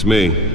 Beats me.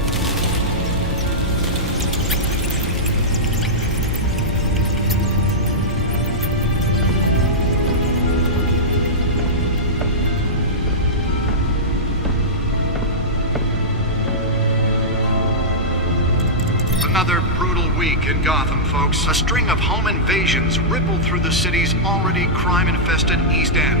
Another brutal week in Gotham, folks. A string of home invasions rippled through the city's already crime-infested East End.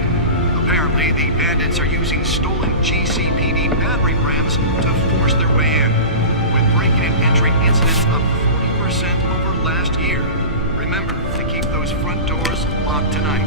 Apparently, the bandits are using stolen GCPD battering rams to force their way in, with break-in and entry incidents up 40% over last year. Remember to keep those front doors locked tonight.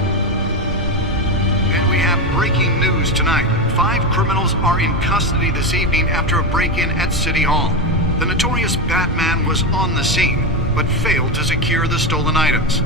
And we have breaking news tonight. 5 criminals are in custody this evening after a break-in at City Hall. The notorious Batman was on the scene, but failed to secure the stolen items.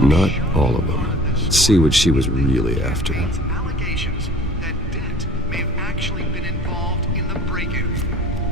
Not all of them. Let's see what she was really after. Allegations that Dent may have actually been involved in the break-in.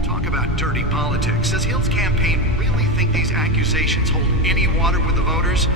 Talk about dirty politics. Does Hill's campaign really think these accusations hold any water with the voters?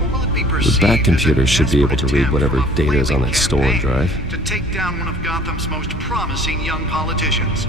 Or will it be perceived The Bat computer should be able to read as a whatever desperate data is on that attempt storage from a drive. flaming campaign to take down one of Gotham's most promising young politicians?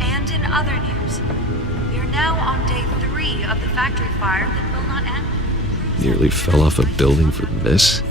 And in other news, we're now on day 3 of the factory fire that will not end. Nearly fell off a building for this?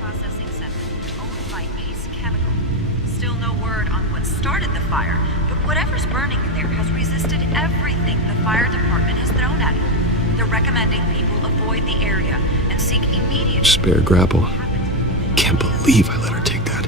Processing center owned by Ace Chemical. Still no word on what started the fire, but whatever's burning in there has resisted everything the fire department has thrown at it. They're recommending people avoid the area and seek immediate Spare grapple. Can't believe I let her take that.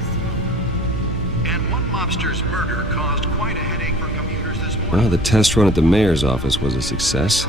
And one mobster's murder caused quite a headache for commuters this morning. Well, the test run at the mayor's office was a success.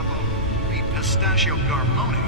The pistachio garmone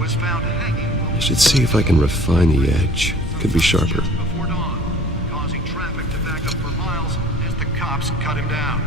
was found hanging. I should see if I can refine the edge. Could be sharper. Just before dawn, causing traffic to back up for miles as the cops cut him down.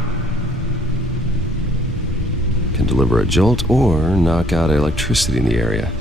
Can deliver a jolt or knock out electricity in the area.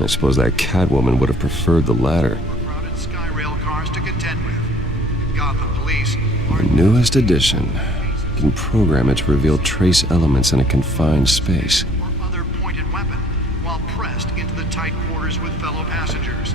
I suppose that Catwoman would have preferred the latter. Crowded Skyrail cars to contend with. Gotham police are The newest addition. You can program it to reveal trace elements in a confined space. or other pointed weapon while pressed into the tight quarters with fellow passengers.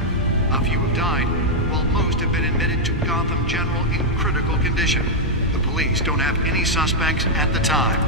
A few have died, while most have been admitted to Gotham General in critical condition. The police don't have any suspects at the time.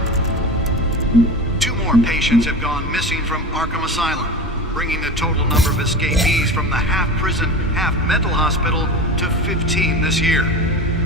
2 more patients have gone missing from Arkham Asylum, bringing the total number of escapees from the half-prison, half-mental hospital to 15 this year.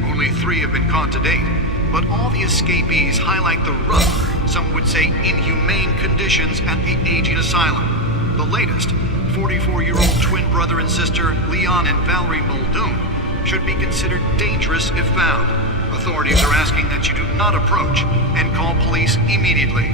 Only 3 have been caught to date, but all the escapees highlight the rough, some would say inhumane conditions at the aging asylum. The latest, 44-year-old twin brother and sister Leon and Valerie Muldoon, should be considered dangerous if found. Authorities are asking that you do not approach and call police immediately.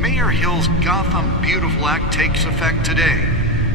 Mayor Hill's Gotham Beautiful Act takes effect today,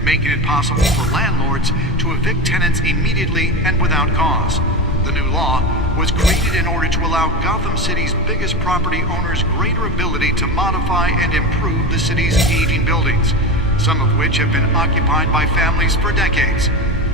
making it possible for landlords to evict tenants immediately and without cause. The new law was created in order to allow Gotham City's biggest property owners greater ability to modify and improve the city's aging buildings, some of which have been occupied by families for decades.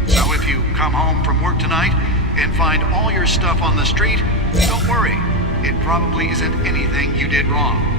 So if you come home from work tonight and find all your stuff on the street, don't worry. It probably isn't anything you did wrong.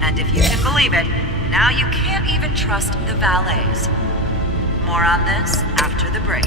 And if you can believe it, now you can't even trust the valets. More on this after the break.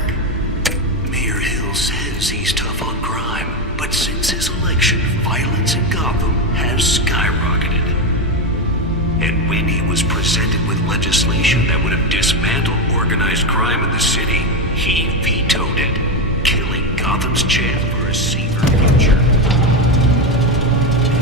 Mayor Hill says he's tough on crime, but since his election, violence in Gotham has skyrocketed. And when he was presented with legislation that would have dismantled organized crime in the city, he vetoed it, killing Gotham's chance for a safer future.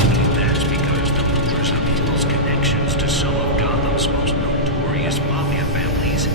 And that's because the rumors of Hill's connections to some of Gotham's most notorious mafia families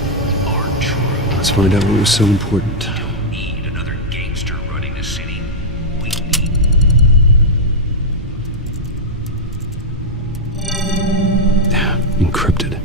are true. Let's find out what was so important. We don't need another gangster running the city. We need... Encrypted.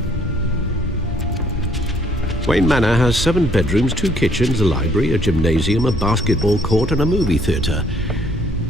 Wayne Manor has 7 bedrooms, 2 kitchens, a library, a gymnasium, a basketball court, and a movie theater.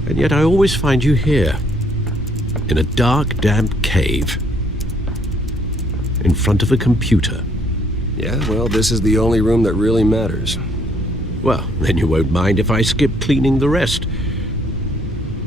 And yet I always find you here, in a dark, damp cave, in front of a computer. Yeah, well, this is the only room that really matters. Well, then you won't mind if I skip cleaning the rest.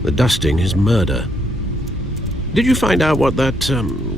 The dusting is murder. Did you find out what that,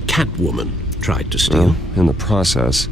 cat woman tried to steal? Well, in the process.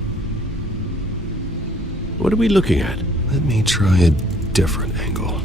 What are we looking at? Let me try a different angle.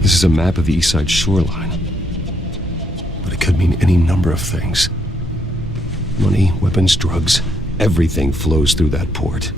This is a map of the east side shoreline. But it could mean any number of things. Money, weapons, drugs, everything flows through that port.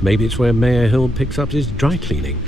Maybe it's where Mayor Hill picks up his dry cleaning.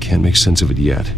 Can't make sense of it yet.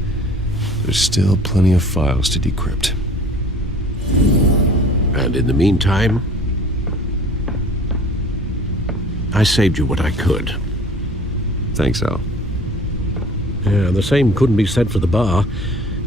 There's still plenty of files to decrypt. And in the meantime, I saved you what I could. Thanks, Al. Yeah, the same couldn't be said for the bar.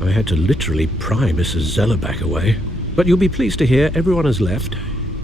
I had to literally pry Mrs. Zellerback away. But you'll be pleased to hear everyone has left,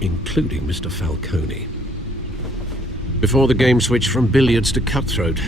including Mr. Falcone. Before the game switched from billiards to cutthroat.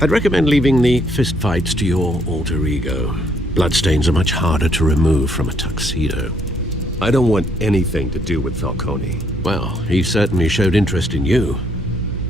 I'd recommend leaving the fistfights to your alter ego. Bloodstains are much harder to remove from a tuxedo. I don't want anything to do with Falcone. Well, he certainly showed interest in you.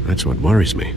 That's what worries me.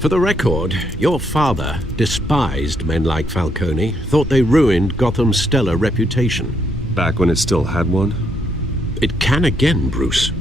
For the record, your father despised men like Falcone, thought they ruined Gotham's stellar reputation. Back when it still had one? It can again, Bruce.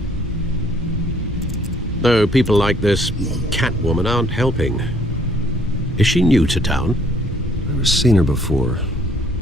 Though people like this Catwoman aren't helping. Is she new to town? Never seen her before.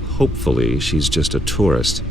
Hopefully, she's just a tourist.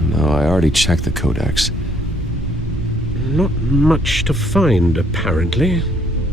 No, I already checked the codex. Not much to find, apparently.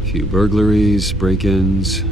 Few burglaries, break-ins.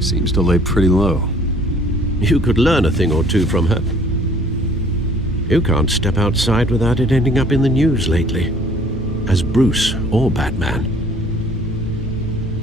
Seems to lay pretty low. You could learn a thing or two from her. You can't step outside without it ending up in the news lately. As Bruce or Batman.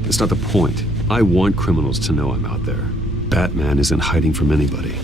That's not the point. I want criminals to know I'm out there. Batman isn't hiding from anybody.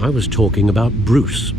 I was talking about Bruce.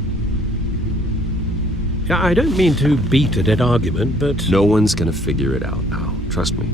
I don't mean to beat a dead argument, but... No one's gonna figure it out now. Trust me.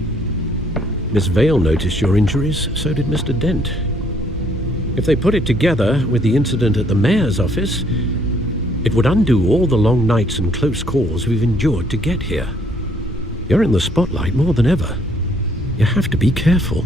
Miss Vale noticed your injuries, so did Mr. Dent. If they put it together with the incident at the mayor's office, it would undo all the long nights and close calls we've endured to get here. You're in the spotlight more than ever. You have to be careful.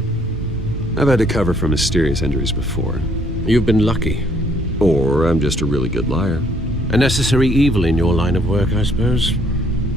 I've had to cover for mysterious injuries before. You've been lucky. Or I'm just a really good liar. A necessary evil in your line of work, I suppose.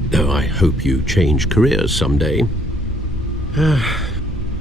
Though I hope you change careers someday.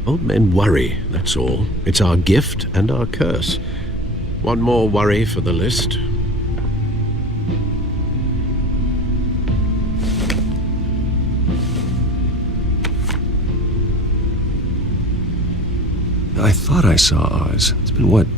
Old men worry, that's all. It's our gift and our curse. One more worry for the list. I thought I saw Oz. It's been, what,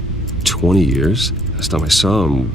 20 years? Last time I saw him,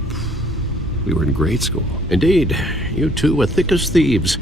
we were in grade school. Indeed, you two were thick as thieves.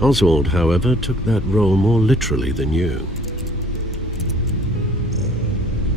Oswald, however, took that role more literally than you.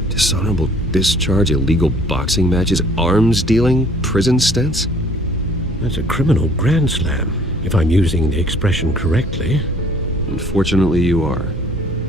Dishonorable discharge, illegal boxing matches, arms dealing, prison stints? That's a criminal grand slam, if I'm using the expression correctly. Unfortunately, you are.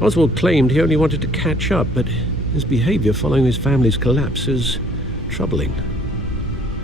Oswald claimed he only wanted to catch up, but his behavior following his family's collapse is troubling.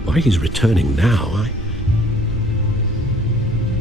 Why he's returning now, I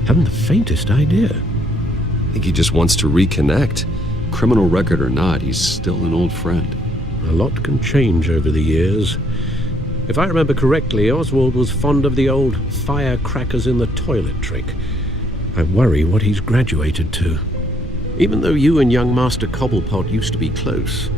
haven't the faintest idea. I think he just wants to reconnect. Criminal record or not, he's still an old friend. A lot can change over the years. If I remember correctly, Oswald was fond of the old firecrackers in the toilet trick. I worry what he's graduated to. Even though you and young Master Cobblepot used to be close,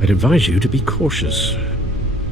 I'd advise you to be cautious.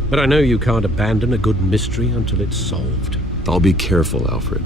But I know you can't abandon a good mystery until it's solved. I'll be careful, Alfred.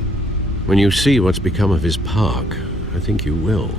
When you see what's become of his park, I think you will.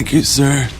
Thank you, sir.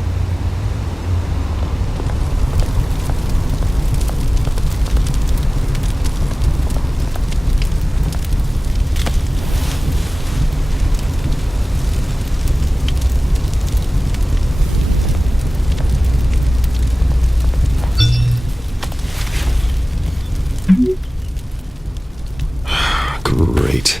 Great.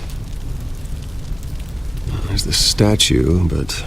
There's the statue, but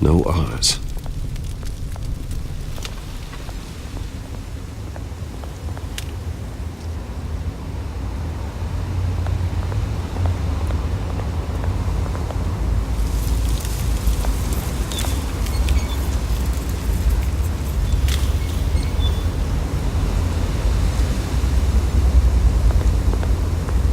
no Oz.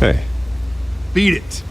Hey. Beat it.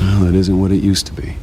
Well, that isn't what it used to be.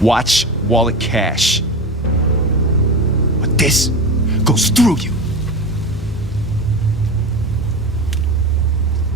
Watch wallet cash. But this goes through you.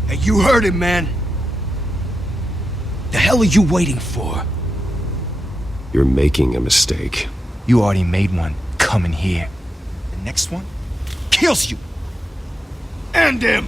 Hey, you heard it, man. The hell are you waiting for? You're making a mistake. You already made one coming here. The next one kills you. And him.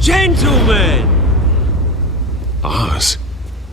Gentlemen! Oz?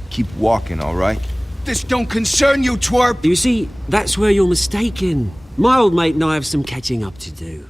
Keep walking, all right? This don't concern you, twerp. You see, that's where you're mistaken. My old mate and I have some catching up to do.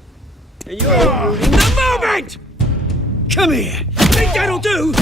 And you're ruining the moment! Come here! Think that'll do?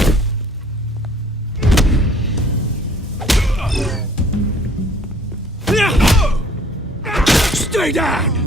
Stay down!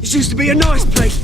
This used to be a nice place.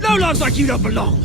No lives like you don't belong.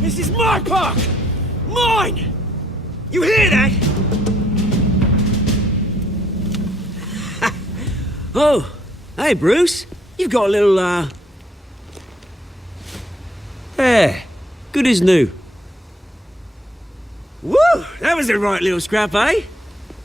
This is my park! Mine! You hear that? Oh, hey Bruce. You've got a little, There. Good as new. Woo! That was a right little scrap, eh?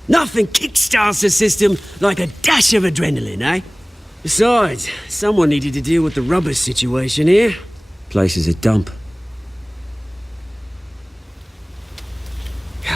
Nothing kickstarts the system like a dash of adrenaline, eh? Besides, someone needed to deal with the rubbish situation here. Place is a dump.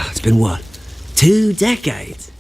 It's been what? 2 decades?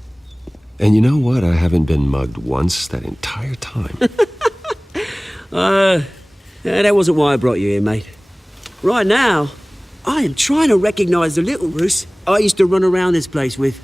And you know what? I haven't been mugged once that entire time. That wasn't why I brought you here, mate. Right now, I am trying to recognize the little Roos I used to run around this place with.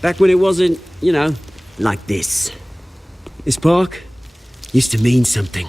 Back when it wasn't, you know, like this. This park used to mean something.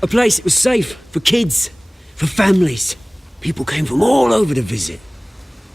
A place that was safe for kids, for families. People came from all over to visit.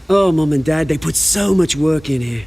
Oh, Mum and Dad, they put so much work in here.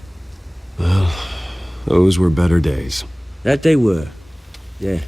Well, those were better days. That they were. Yeah.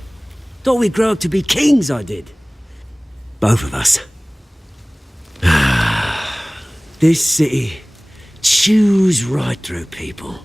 Thought we'd grow up to be kings, I did. Both of us. This city chews right through people.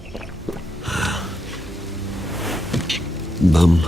Mum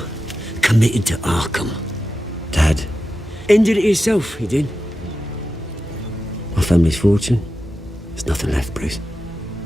committed to Arkham. Dad ended it himself, he did. My family's fortune. There's nothing left, Bruce.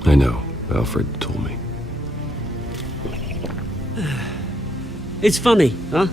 I know. Alfred told me. It's funny, huh?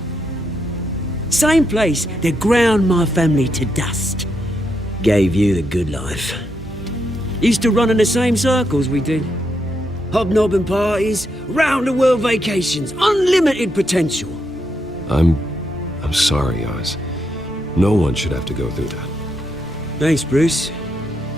Same place that ground my family to dust. Gave you the good life. Used to run in the same circles we did. Hobnobbing parties, round-the-world vacations, unlimited potential. I'm sorry, Oz. No one should have to go through that. Thanks, Bruce.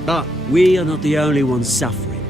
But we are not the only ones suffering.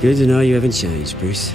Good to know you haven't changed, Bruce.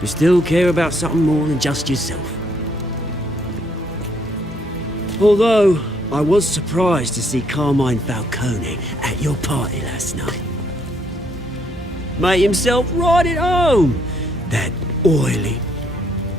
You still care about something more than just yourself. Although, I was surprised to see Carmine Falcone at your party last night. Made himself right at home. That oily...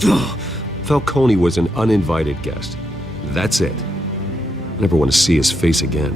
Ugh. Falcone was an uninvited guest. That's it. I never want to see his face again.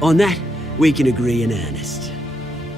On that, we can agree in earnest.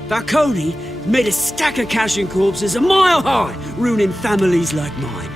Falcone made a stack of cash and corpses a mile high, ruining families like mine.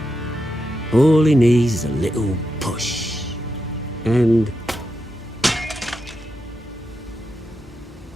All he needs is a little push. And...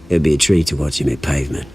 it'd be a treat to watch him hit pavement.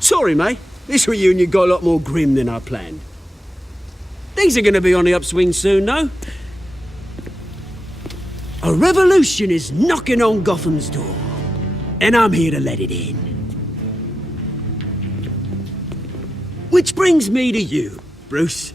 Sorry, mate. This reunion got a lot more grim than I planned. Things are gonna be on the upswing soon, though. A revolution is knocking on Gotham's door, and I'm here to let it in. Which brings me to you, Bruce.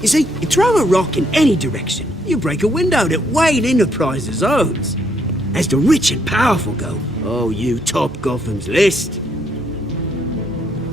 You see, you throw a rock in any direction, you break a window that Wayne Enterprises owns. As the rich and powerful go, oh, you top Gotham's list.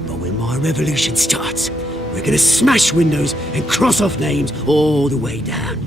But when my revolution starts, we're gonna smash windows and cross off names all the way down.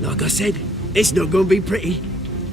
Like I said, it's not gonna be pretty.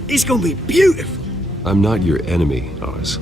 It's gonna be beautiful. I'm not your enemy, Oz.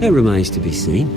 That remains to be seen,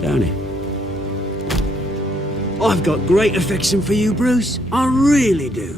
don't it? I've got great affection for you, Bruce. I really do.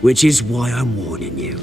Which is why I'm warning you.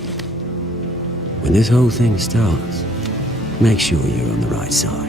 When this whole thing starts, make sure you're on the right side.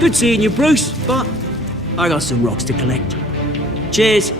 Good seeing you, Bruce, but I got some rocks to collect. Cheers.